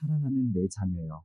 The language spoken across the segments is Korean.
사랑하는 내 자녀여.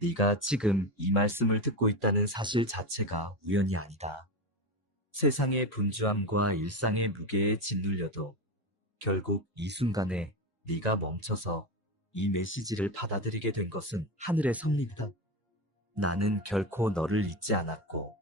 네가 지금 이 말씀을 듣고 있다는 사실 자체가 우연이 아니다. 세상의 분주함과 일상의 무게에 짓눌려도 결국 이 순간에 네가 멈춰서 이 메시지를 받아들이게 된 것은 하늘의 섭리다. 나는 결코 너를 잊지 않았고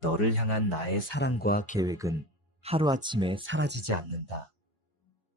너를 향한 나의 사랑과 계획은 하루아침에 사라지지 않는다.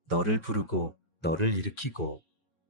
너를 부르고 너를 일으키고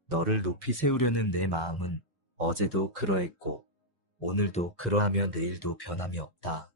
너를 높이 세우려는 내 마음은 어제도 그러했고 오늘도 그러하며 내일도 변함이 없다.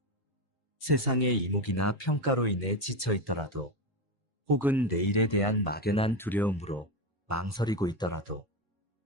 세상의 이목이나 평가로 인해 지쳐있더라도 혹은 내일에 대한 막연한 두려움으로 망설이고 있더라도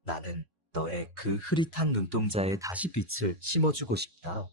나는 너의 그 흐릿한 눈동자에 다시 빛을 심어주고 싶다.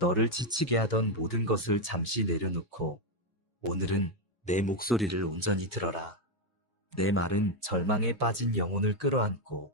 너를 지치게 하던 모든 것을 잠시 내려놓고 오늘은 내 목소리를 온전히 들어라. 내 말은 절망에 빠진 영혼을 끌어안고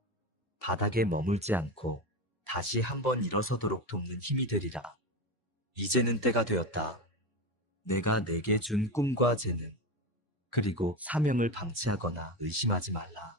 바닥에 머물지 않고 다시 한번 일어서도록 돕는 힘이 되리라. 이제는 때가 되었다. 내가 내게 준 꿈과 재능, 그리고 사명을 방치하거나 의심하지 말라.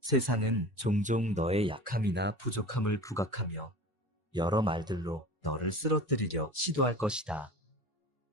세상은 종종 너의 약함이나 부족함을 부각하며 여러 말들로 너를 쓰러뜨리려 시도할 것이다.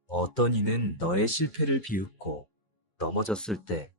어떤 이는 너의 실패를 비웃고 넘어졌을 때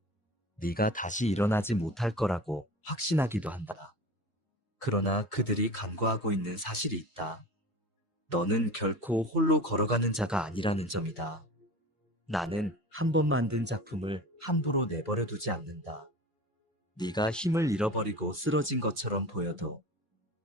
네가 다시 일어나지 못할 거라고 확신하기도 한다. 그러나 그들이 간과하고 있는 사실이 있다. 너는 결코 홀로 걸어가는 자가 아니라는 점이다. 나는 한 번 만든 작품을 함부로 내버려 두지 않는다. 네가 힘을 잃어버리고 쓰러진 것처럼 보여도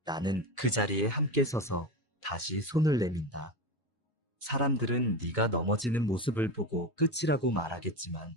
나는 그 자리에 함께 서서 다시 손을 내민다. 사람들은 네가 넘어지는 모습을 보고 끝이라고 말하겠지만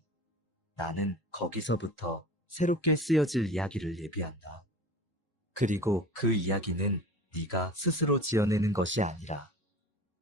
나는 거기서부터 새롭게 쓰여질 이야기를 예비한다. 그리고 그 이야기는 네가 스스로 지어내는 것이 아니라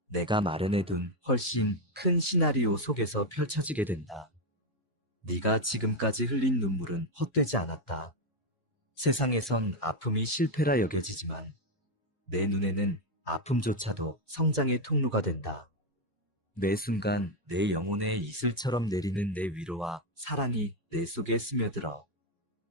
내가 마련해둔 훨씬 큰 시나리오 속에서 펼쳐지게 된다. 네가 지금까지 흘린 눈물은 헛되지 않았다. 세상에선 아픔이 실패라 여겨지지만 내 눈에는 아픔조차도 성장의 통로가 된다. 매 순간 내 영혼에 이슬처럼 내리는 내 위로와 사랑이 내 속에 스며들어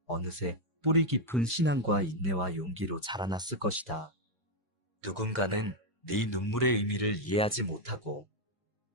어느새 뿌리 깊은 신앙과 인내와 용기로 자라났을 것이다. 누군가는 네 눈물의 의미를 이해하지 못하고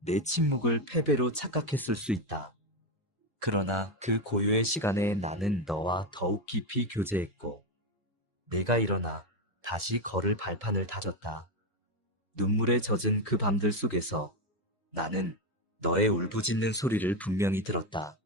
내 침묵을 패배로 착각했을 수 있다. 그러나 그 고요의 시간에 나는 너와 더욱 깊이 교제했고 내가 일어나 다시 걸을 발판을 다졌다. 눈물에 젖은 그 밤들 속에서 나는 너의 울부짖는 소리를 분명히 들었다.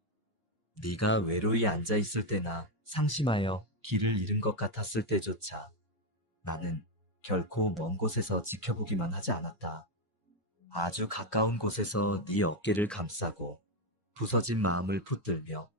네가 외로이 앉아있을 때나 상심하여 길을 잃은 것 같았을 때조차 나는 결코 먼 곳에서 지켜보기만 하지 않았다. 아주 가까운 곳에서 네 어깨를 감싸고 부서진 마음을 붙들며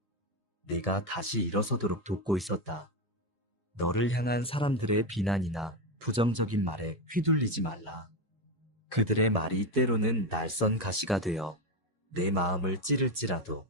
네가 다시 일어서도록 돕고 있었다. 너를 향한 사람들의 비난이나 부정적인 말에 휘둘리지 말라. 그들의 말이 때로는 날선 가시가 되어 내 마음을 찌를지라도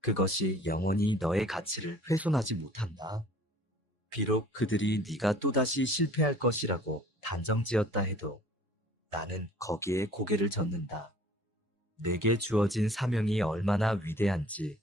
그것이 영원히 너의 가치를 훼손하지 못한다. 비록 그들이 네가 또다시 실패할 것이라고 단정지었다 해도 나는 거기에 고개를 젓는다. 내게 주어진 사명이 얼마나 위대한지,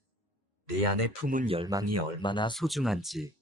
내 안에 품은 열망이 얼마나 소중한지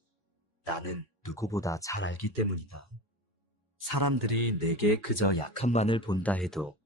나는 누구보다 잘 알기 때문이다. 사람들이 내게 그저 약함만을 본다 해도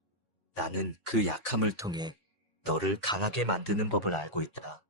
나는 그 약함을 통해 너를 강하게 만드는 법을 알고 있다.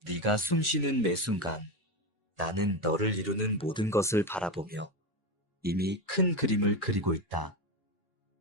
네가 숨쉬는 매 순간 나는 너를 이루는 모든 것을 바라보며 이미 큰 그림을 그리고 있다.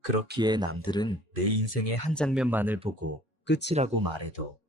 그렇기에 남들은 내 인생의 한 장면만을 보고 끝이라고 말해도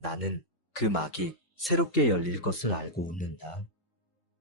나는 그 막이 새롭게 열릴 것을 알고 웃는다.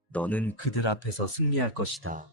너는 그들 앞에서 승리할 것이다.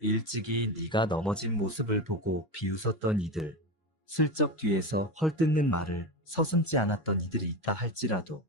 일찍이 네가 넘어진 모습을 보고 비웃었던 이들, 슬쩍 뒤에서 헐뜯는 말을 서슴지 않았던 이들이 있다 할지라도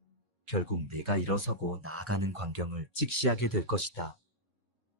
결국 내가 일어서고 나아가는 광경을 직시하게 될 것이다.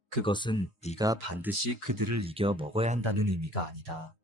그것은 네가 반드시 그들을 이겨 먹어야 한다는 의미가 아니다.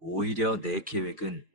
오히려 내 계획은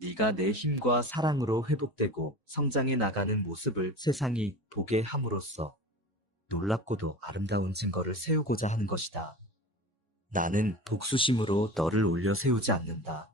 네가 내 힘과 사랑으로 회복되고 성장해 나가는 모습을 세상이 보게 함으로써 놀랍고도 아름다운 증거를 세우고자 하는 것이다. 나는 복수심으로 너를 올려 세우지 않는다.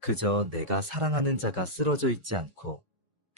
그저 내가 사랑하는 자가 쓰러져 있지 않고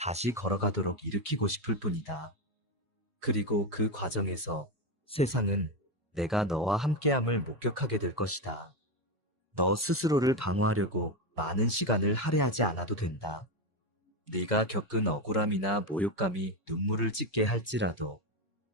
다시 걸어가도록 일으키고 싶을 뿐이다. 그리고 그 과정에서 세상은 내가 너와 함께함을 목격하게 될 것이다. 너 스스로를 방어하려고 많은 시간을 할애하지 않아도 된다. 네가 겪은 억울함이나 모욕감이 눈물을 찢게 할지라도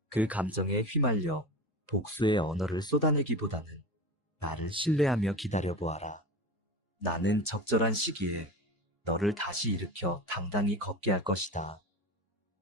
그 감정에 휘말려 복수의 언어를 쏟아내기보다는 나를 신뢰하며 기다려보아라. 나는 적절한 시기에 너를 다시 일으켜 당당히 걷게 할 것이다.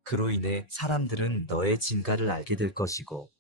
그로 인해 사람들은 너의 진가를 알게 될 것이고,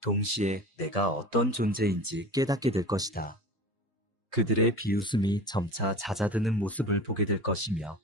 동시에 내가 어떤 존재인지 깨닫게 될 것이다. 그들의 비웃음이 점차 잦아드는 모습을 보게 될 것이며,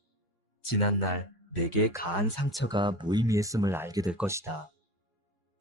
지난날 내게 가한 상처가 무의미했음을 알게 될 것이다.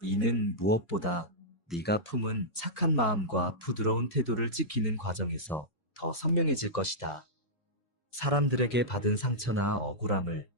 이는 무엇보다 네가 품은 착한 마음과 부드러운 태도를 지키는 과정에서 더 선명해질 것이다. 사람들에게 받은 상처나 억울함을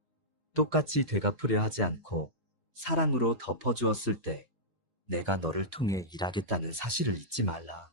똑같이 되갚으려 하지 않고 사랑으로 덮어주었을 때 내가 너를 통해 일하겠다는 사실을 잊지 말라.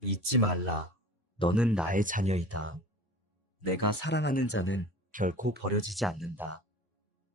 잊지 말라. 너는 나의 자녀이다. 내가 사랑하는 자는 결코 버려지지 않는다.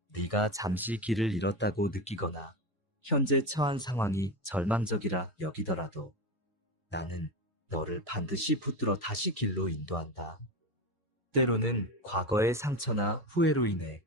네가 잠시 길을 잃었다고 느끼거나 현재 처한 상황이 절망적이라 여기더라도 나는 너를 반드시 붙들어 다시 길로 인도한다. 때로는 과거의 상처나 후회로 인해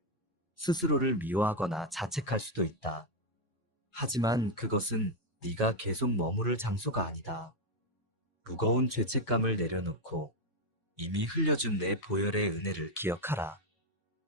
스스로를 미워하거나 자책할 수도 있다. 하지만 그것은 네가 계속 머무를 장소가 아니다. 무거운 죄책감을 내려놓고 이미 흘려준 내 보혈의 은혜를 기억하라.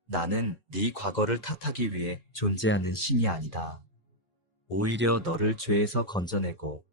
나는 네 과거를 탓하기 위해 존재하는 신이 아니다. 오히려 너를 죄에서 건져내고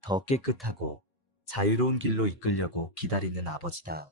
더 깨끗하고 자유로운 길로 이끌려고 기다리는 아버지다.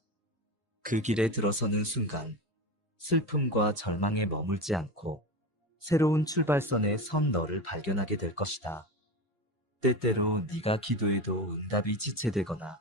그 길에 들어서는 순간 슬픔과 절망에 머물지 않고 새로운 출발선에 선 너를 발견하게 될 것이다. 때때로 네가 기도해도 응답이 지체되거나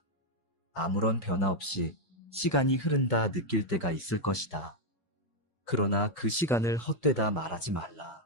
아무런 변화 없이 시간이 흐른다 느낄 때가 있을 것이다. 그러나 그 시간을 헛되다 말하지 말라.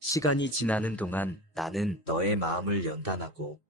시간이 지나는 동안 나는 너의 마음을 연단하고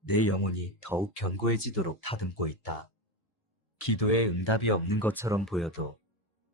내 영혼이 더욱 견고해지도록 다듬고 있다. 기도에 응답이 없는 것처럼 보여도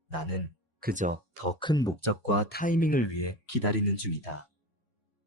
나는 그저 더 큰 목적과 타이밍을 위해 기다리는 중이다.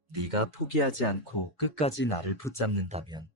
네가 포기하지 않고 끝까지 나를 붙잡는다면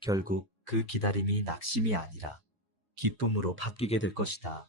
결국 그 기다림이 낙심이 아니라 기쁨으로 바뀌게 될 것이다.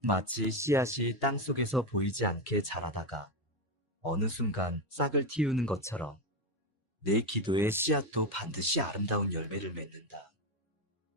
마치 씨앗이 땅속에서 보이지 않게 자라다가 어느 순간 싹을 틔우는 것처럼 내 기도의 씨앗도 반드시 아름다운 열매를 맺는다.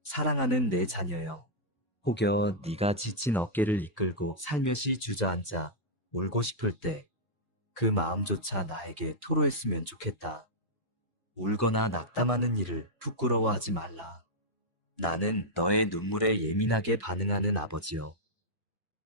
사랑하는 내 자녀여, 혹여 네가 지친 어깨를 이끌고 살며시 주저앉아 울고 싶을 때 그 마음조차 나에게 토로했으면 좋겠다. 울거나 낙담하는 일을 부끄러워하지 말라. 나는 너의 눈물에 예민하게 반응하는 아버지요.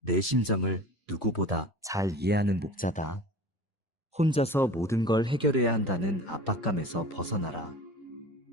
내 심정을 누구보다 잘 이해하는 목자다. 혼자서 모든 걸 해결해야 한다는 압박감에서 벗어나라.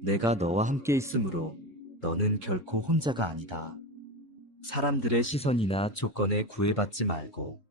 내가 너와 함께 있으므로 너는 결코 혼자가 아니다. 사람들의 시선이나 조건에 구애받지 말고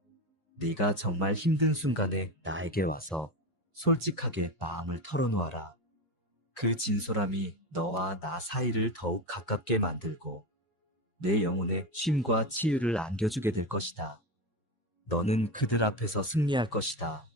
네가 정말 힘든 순간에 나에게 와서 솔직하게 마음을 털어놓아라. 그 진솔함이 너와 나 사이를 더욱 가깝게 만들고 내 영혼에 쉼과 치유를 안겨주게 될 것이다. 너는 그들 앞에서 승리할 것이다.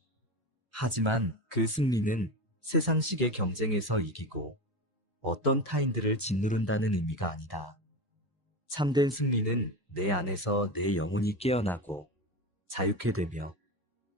하지만 그 승리는 세상식의 경쟁에서 이기고 어떤 타인들을 짓누른다는 의미가 아니다. 참된 승리는 내 안에서 내 영혼이 깨어나고 자유케 되며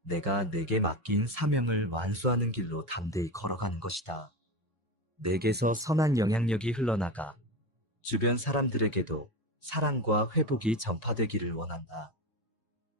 내가 내게 맡긴 사명을 완수하는 길로 담대히 걸어가는 것이다. 내게서 선한 영향력이 흘러나가 주변 사람들에게도 사랑과 회복이 전파되기를 원한다.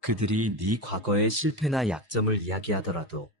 그들이 네 과거의 실패나 약점을 이야기하더라도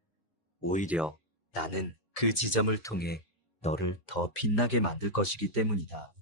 오히려 나는 그 지점을 통해 너를 더 빛나게 만들 것이기 때문이다.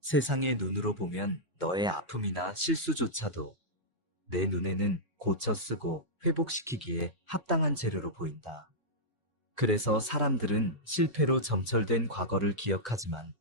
세상의 눈으로 보면 너의 아픔이나 실수조차도 내 눈에는 고쳐 쓰고 회복시키기에 합당한 재료로 보인다. 그래서 사람들은 실패로 점철된 과거를 기억하지만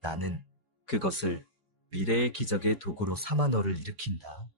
나는 그것을 미래의 기적의 도구로 삼아 너를 일으킨다.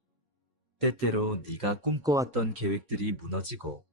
때때로 네가 꿈꿔왔던 계획들이 무너지고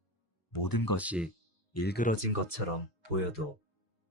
모든 것이 일그러진 것처럼 보여도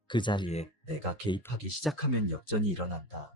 그 자리에 내가 개입하기 시작하면 역전이 일어난다.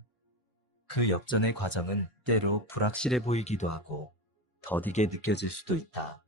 그 역전의 과정은 때로 불확실해 보이기도 하고 더디게 느껴질 수도 있다.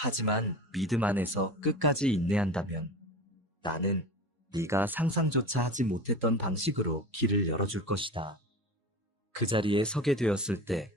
하지만 믿음 안에서 끝까지 인내한다면 나는 네가 상상조차 하지 못했던 방식으로 길을 열어줄 것이다. 그 자리에 서게 되었을 때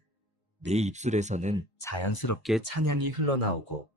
내 입술에서는 자연스럽게 찬양이 흘러나오고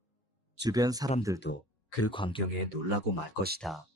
주변 사람들도 그 광경에 놀라고 말 것이다.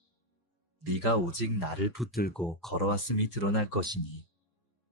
네가 오직 나를 붙들고 걸어왔음이 드러날 것이니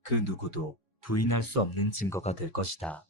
그 누구도 부인할 수 없는 증거가 될 것이다.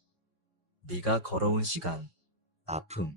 네가 걸어온 시간, 아픔,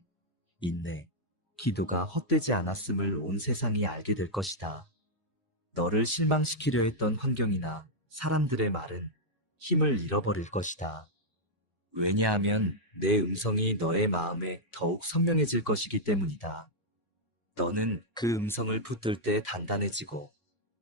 인내, 기도가 헛되지 않았음을 온 세상이 알게 될 것이다. 너를 실망시키려 했던 환경이나 사람들의 말은 힘을 잃어버릴 것이다. 왜냐하면 내 음성이 너의 마음에 더욱 선명해질 것이기 때문이다. 너는 그 음성을 붙들 때 단단해지고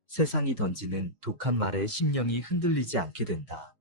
세상이 던지는 독한 말에 심령이 흔들리지 않게 된다.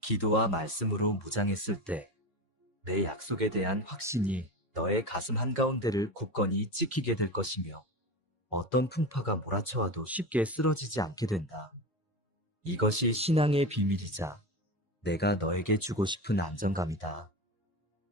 기도와 말씀으로 무장했을 때 내 약속에 대한 확신이 너의 가슴 한가운데를 굳건히 지키게 될 것이며 어떤 풍파가 몰아쳐와도 쉽게 쓰러지지 않게 된다. 이것이 신앙의 비밀이자 내가 너에게 주고 싶은 안정감이다.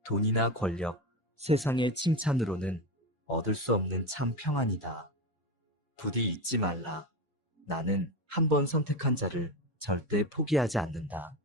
돈이나 권력, 세상의 칭찬으로는 얻을 수 없는 참 평안이다. 부디 잊지 말라. 나는 한 번 선택한 자를 절대 포기하지 않는다.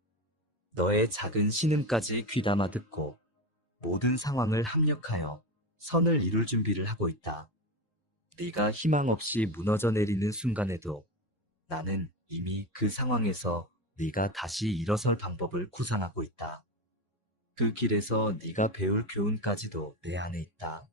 너의 작은 신음까지 귀담아 듣고 모든 상황을 합력하여 선을 이룰 준비를 하고 있다. 네가 희망 없이 무너져 내리는 순간에도 나는 이미 그 상황에서 네가 다시 일어설 방법을 구상하고 있다. 그 길에서 네가 배울 교훈까지도 내 안에 있다.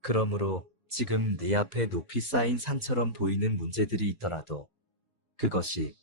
그러므로 지금 네 앞에 높이 쌓인 산처럼 보이는 문제들이 있더라도 그것이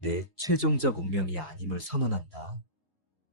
내 최종적 운명이 아님을 선언한다.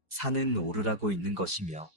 산은 오르라고 있는 것이며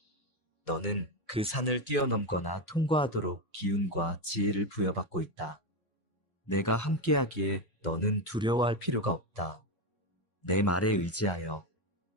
너는 그 산을 뛰어넘거나 통과하도록 기운과 지혜를 부여받고 있다. 내가 함께하기에 너는 두려워할 필요가 없다. 내 말에 의지하여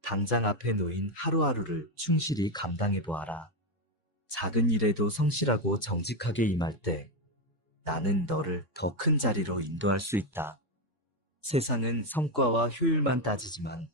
당장 앞에 놓인 하루하루를 충실히 감당해 보아라. 작은 일에도 성실하고 정직하게 임할 때 나는 너를 더 큰 자리로 인도할 수 있다. 세상은 성과와 효율만 따지지만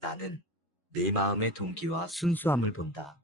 나는 내 마음의 동기와 순수함을 본다.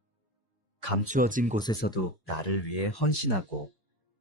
감추어진 곳에서도 나를 위해 헌신하고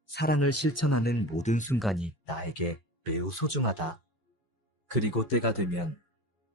사랑을 실천하는 모든 순간이 나에게 매우 소중하다. 그리고 때가 되면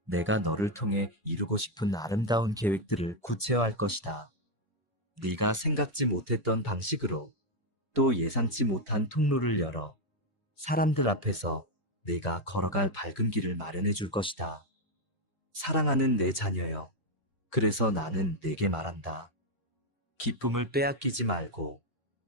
내가 너를 통해 이루고 싶은 아름다운 계획들을 구체화할 것이다. 네가 생각지 못했던 방식으로 또 예상치 못한 통로를 열어 사람들 앞에서 내가 걸어갈 밝은 길을 마련해 줄 것이다. 사랑하는 내 자녀여, 그래서 나는 내게 말한다. 기쁨을 빼앗기지 말고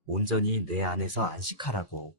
온전히 내 안에서 안식하라고.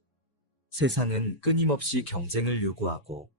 세상은 끊임없이 경쟁을 요구하고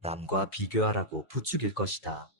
남과 비교하라고 부추길 것이다.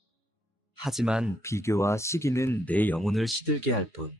하지만 비교와 시기는 내 영혼을 시들게 할 뿐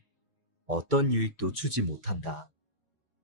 어떤 유익도 주지 못한다.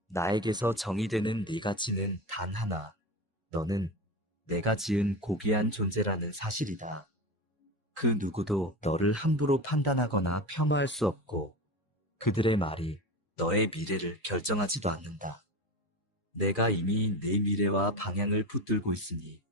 나에게서 정의되는 네 가치는 단 하나. 너는 내가 지은 고귀한 존재라는 사실이다. 그 누구도 너를 함부로 판단하거나 폄하할 수 없고 그들의 말이 너의 미래를 결정하지도 않는다. 내가 이미 내 미래와 방향을 붙들고 있으니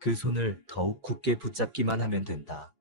그 손을 더욱 굳게 붙잡기만 하면 된다.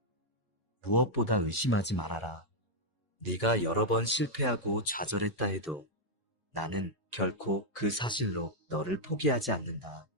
무엇보다 의심하지 말아라. 네가 여러 번 실패하고 좌절했다 해도 나는 결코 그 사실로 너를 포기하지 않는다.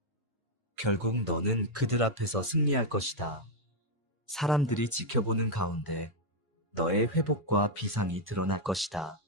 결국 너는 그들 앞에서 승리할 것이다. 사람들이 지켜보는 가운데 너의 회복과 비상이 드러날 것이다.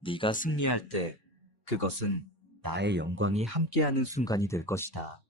네가 승리할 때 그것은 나의 영광이 함께하는 순간이 될 것이다.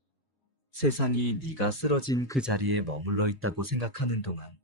세상이 네가 쓰러진 그 자리에 머물러 있다고 생각하는 동안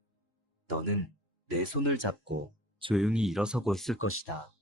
너는 내 손을 잡고 조용히 일어서고 있을 것이다.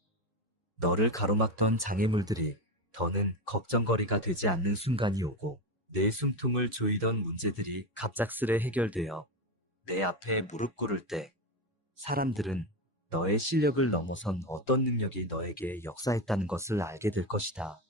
너를 가로막던 장애물들이 더는 걱정거리가 되지 않는 순간이 오고 내 숨통을 조이던 문제들이 갑작스레 해결되어 내 앞에 무릎 꿇을 때 사람들은 너의 실력을 넘어선 어떤 능력이 너에게 역사했다는 것을 알게 될 것이다.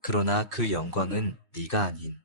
그러나 그 영광은 네가 아닌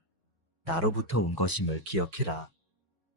나로부터 온 것임을 기억해라.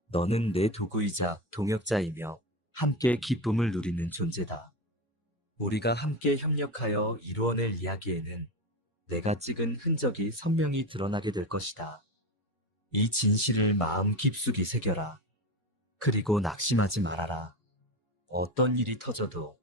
너는 내 도구이자 동역자이며 함께 기쁨을 누리는 존재다. 우리가 함께 협력하여 이루어낼 이야기에는 내가 찍은 흔적이 선명히 드러나게 될 것이다. 이 진실을 마음 깊숙이 새겨라. 그리고 낙심하지 말아라. 어떤 일이 터져도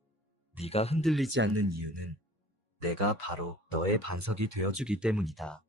네가 흔들리지 않는 이유는 내가 바로 너의 반석이 되어주기 때문이다.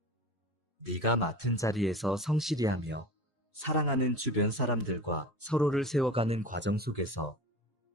네가 맡은 자리에서 성실히 하며 사랑하는 주변 사람들과 서로를 세워가는 과정 속에서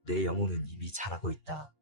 내 영혼은 이미 자라고 있다.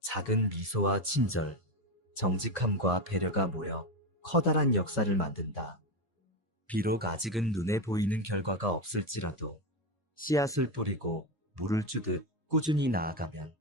작은 미소와 친절, 정직함과 배려가 모여 커다란 역사를 만든다. 비록 아직은 눈에 보이는 결과가 없을지라도 씨앗을 뿌리고 물을 주듯 꾸준히 나아가면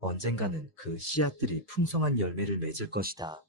언젠가는 그 씨앗들이 풍성한 열매를 맺을 것이다.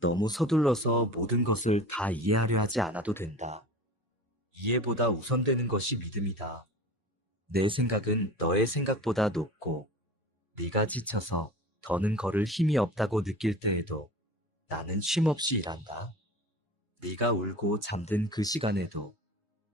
너무 서둘러서 모든 것을 다 이해하려 하지 않아도 된다. 이해보다 우선되는 것이 믿음이다. 내 생각은 너의 생각보다 높고 네가 지쳐서 더는 걸을 힘이 없다고 느낄 때에도 나는 쉼없이 일한다. 네가 울고 잠든 그 시간에도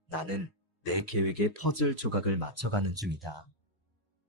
나는 내 계획에 퍼즐 조각을 맞춰가는 중이다.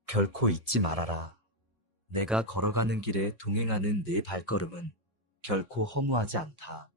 결코 잊지 말아라. 내가 걸어가는 길에 동행하는 내 발걸음은 결코 허무하지 않다.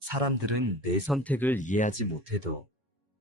사람들은 내 선택을 이해하지 못해도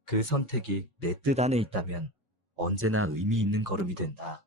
그 선택이 내 뜻 안에 있다면 언제나 의미 있는 걸음이 된다.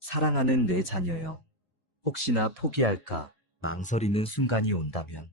사랑하는 내 자녀여, 혹시나 포기할까 망설이는 순간이 온다면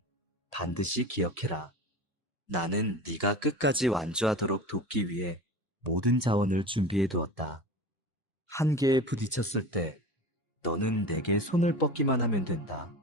반드시 기억해라. 나는 네가 끝까지 완주하도록 돕기 위해 모든 자원을 준비해 두었다. 한계에 부딪혔을 때 너는 내게 손을 뻗기만 하면 된다.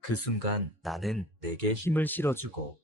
그 순간 나는 내게 힘을 실어주고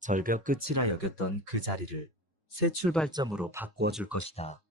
절벽 끝이라 여겼던 그 자리를 새 출발점으로 바꾸어 줄 것이다.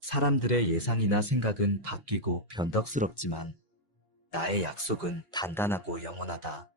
사람들의 예상이나 생각은 바뀌고 변덕스럽지만 나의 약속은 단단하고 영원하다.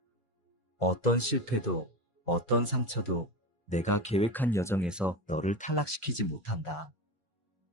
어떤 실패도 어떤 상처도 내가 계획한 여정에서 너를 탈락시키지 못한다.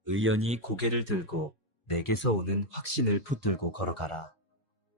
의연히 고개를 들고 내게서 오는 확신을 붙들고 걸어가라.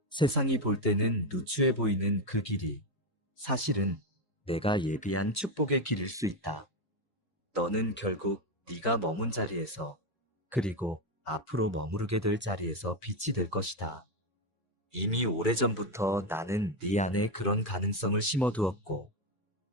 세상이 볼 때는 누추해 보이는 그 길이 사실은 내가 예비한 축복의 길일 수 있다. 너는 결국 네가 머문 자리에서 그리고 앞으로 머무르게 될 자리에서 빛이 될 것이다. 이미 오래전부터 나는 네 안에 그런 가능성을 심어두었고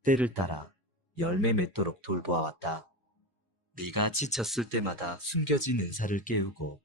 때를 따라 열매 맺도록 돌보아왔다. 네가 지쳤을 때마다 숨겨진 은사를 깨우고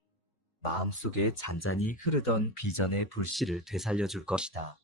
마음속에 잔잔히 흐르던 비전의 불씨를 되살려줄 것이다.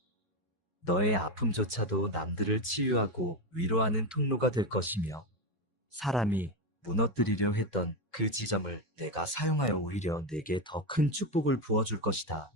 너의 아픔조차도 남들을 치유하고 위로하는 통로가 될 것이며 사람이 무너뜨리려 했던 그 지점을 내가 사용하여 오히려 내게 더 큰 축복을 부어줄 것이다.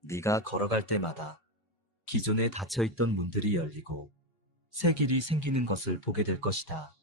네가 걸어갈 때마다 기존에 닫혀있던 문들이 열리고 새 길이 생기는 것을 보게 될 것이다.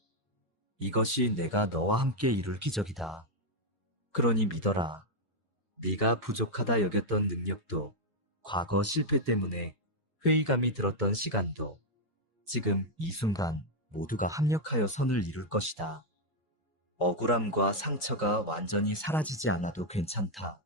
이것이 내가 너와 함께 이룰 기적이다. 그러니 믿어라. 네가 부족하다 여겼던 능력도 과거 실패 때문에 회의감이 들었던 시간도 지금 이 순간 모두가 합력하여 선을 이룰 것이다. 억울함과 상처가 완전히 사라지지 않아도 괜찮다.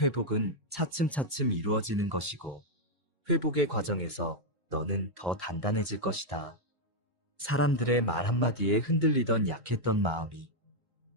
회복은 차츰차츰 이루어지는 것이고 회복의 과정에서 너는 더 단단해질 것이다. 사람들의 말 한마디에 흔들리던 약했던 마음이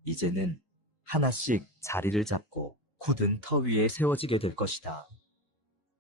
이제는 하나씩 자리를 잡고 굳은 터 위에 세워지게 될 것이다.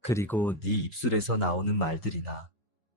그리고 네 입술에서 나오는 말들이나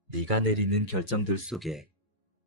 네가 내리는 결정들 속에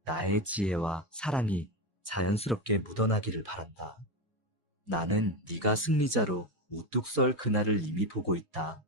나의 지혜와 사랑이 자연스럽게 묻어나기를 바란다. 나는 네가 승리자로 우뚝 설 그날을 이미 보고 있다.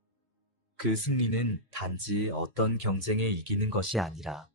그 승리는 단지 어떤 경쟁에 이기는 것이 아니라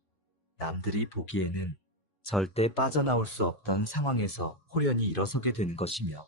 남들이 보기에는 절대 빠져나올 수 없던 상황에서 호련히 일어서게 되는 것이며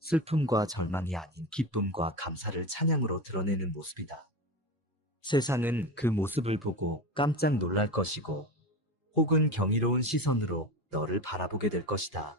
슬픔과 절망이 아닌 기쁨과 감사를 찬양으로 드러내는 모습이다. 세상은 그 모습을 보고 깜짝 놀랄 것이고 혹은 경이로운 시선으로 너를 바라보게 될 것이다.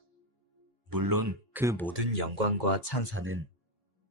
물론 그 모든 영광과 찬사는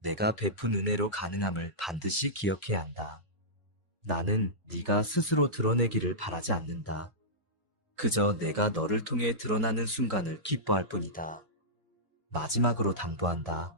내가 베푼 은혜로 가능함을 반드시 기억해야 한다. 나는 네가 스스로 드러내기를 바라지 않는다. 그저 내가 너를 통해 드러나는 순간을 기뻐할 뿐이다. 마지막으로 당부한다.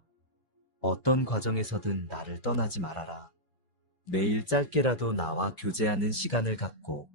어떤 과정에서든 나를 떠나지 말아라. 매일 짧게라도 나와 교제하는 시간을 갖고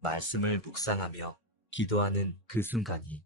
말씀을 묵상하며 기도하는 그 순간이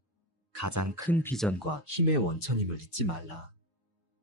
가장 큰 비전과 힘의 원천임을 잊지 말라.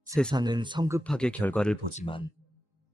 세상은 성급하게 결과를 보지만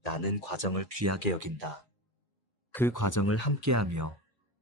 나는 과정을 귀하게 여긴다. 그 과정을 함께하며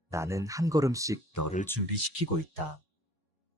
나는 한 걸음씩 너를 준비시키고 있다.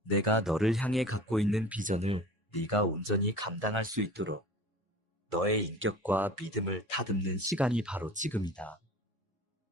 내가 너를 향해 갖고 있는 비전을 네가 온전히 감당할 수 있도록 너의 인격과 믿음을 다듬는 시간이 바로 지금이다.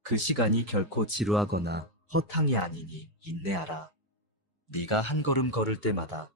그 시간이 결코 지루하거나 허탕이 아니니 인내하라. 네가 한 걸음 걸을 때마다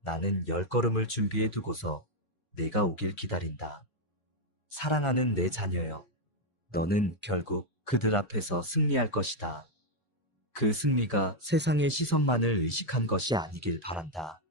나는 10걸음을 준비해 두고서 내가 오길 기다린다. 사랑하는 내 자녀여, 너는 결국 그들 앞에서 승리할 것이다. 그 승리가 세상의 시선만을 의식한 것이 아니길 바란다.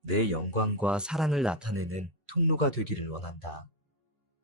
내 영광과 사랑을 나타내는 통로가 되기를 원한다.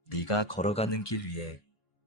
네가 걸어가는 길 위에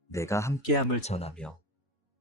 내가 함께함을 전하며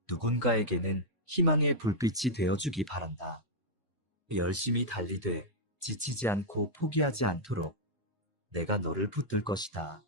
누군가에게는 희망의 불빛이 되어주기 바란다. 열심히 달리되 지치지 않고 포기하지 않도록 내가 너를 붙들 것이다.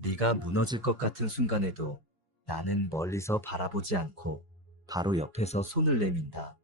네가 무너질 것 같은 순간에도 나는 멀리서 바라보지 않고 바로 옆에서 손을 내민다.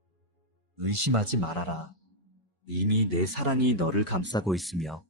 의심하지 말아라. 이미 내 사랑이 너를 감싸고 있으며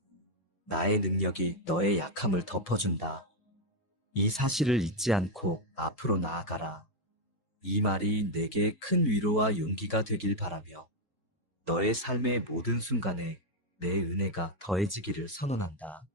나의 능력이 너의 약함을 덮어준다. 이 사실을 잊지 않고 앞으로 나아가라. 이 말이 내게 큰 위로와 용기가 되길 바라며 너의 삶의 모든 순간에 내 은혜가 더해지기를 선언한다.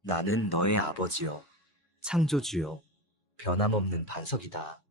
나는 너의 아버지요, 창조주요, 변함없는 반석이다.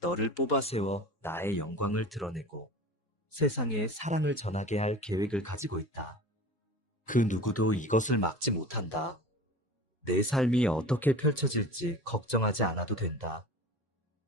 너를 뽑아 세워 나의 영광을 드러내고 세상에 사랑을 전하게 할 계획을 가지고 있다. 그 누구도 이것을 막지 못한다. 내 삶이 어떻게 펼쳐질지 걱정하지 않아도 된다.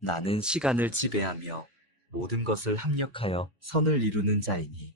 나는 시간을 지배하며 모든 것을 합력하여 선을 이루는 자이니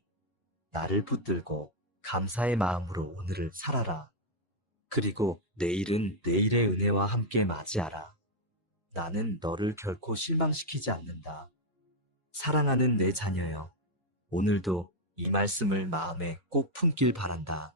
나를 붙들고 감사의 마음으로 오늘을 살아라. 그리고 내일은 내일의 은혜와 함께 맞이하라. 나는 너를 결코 실망시키지 않는다. 사랑하는 내 자녀여, 오늘도 이 말씀을 마음에 꼭 품길 바란다.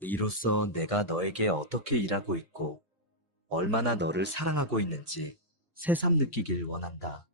이로써 내가 너에게 어떻게 일하고 있고 얼마나 너를 사랑하고 있는지 새삼 느끼길 원한다.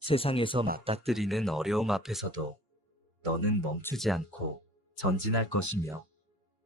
세상에서 맞닥뜨리는 어려움 앞에서도 너는 멈추지 않고 전진할 것이며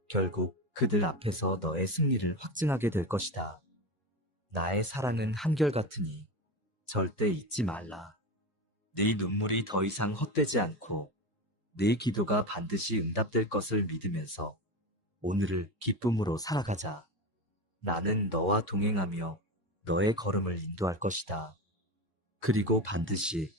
결국 그들 앞에서 너의 승리를 확증하게 될 것이다. 나의 사랑은 한결같으니 절대 잊지 말라. 네 눈물이 더 이상 헛되지 않고 네 기도가 반드시 응답될 것을 믿으면서 오늘을 기쁨으로 살아가자. 나는 너와 동행하며 너의 걸음을 인도할 것이다. 그리고 반드시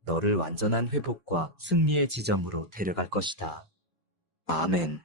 너를 완전한 회복과 승리의 지점으로 데려갈 것이다. 아멘.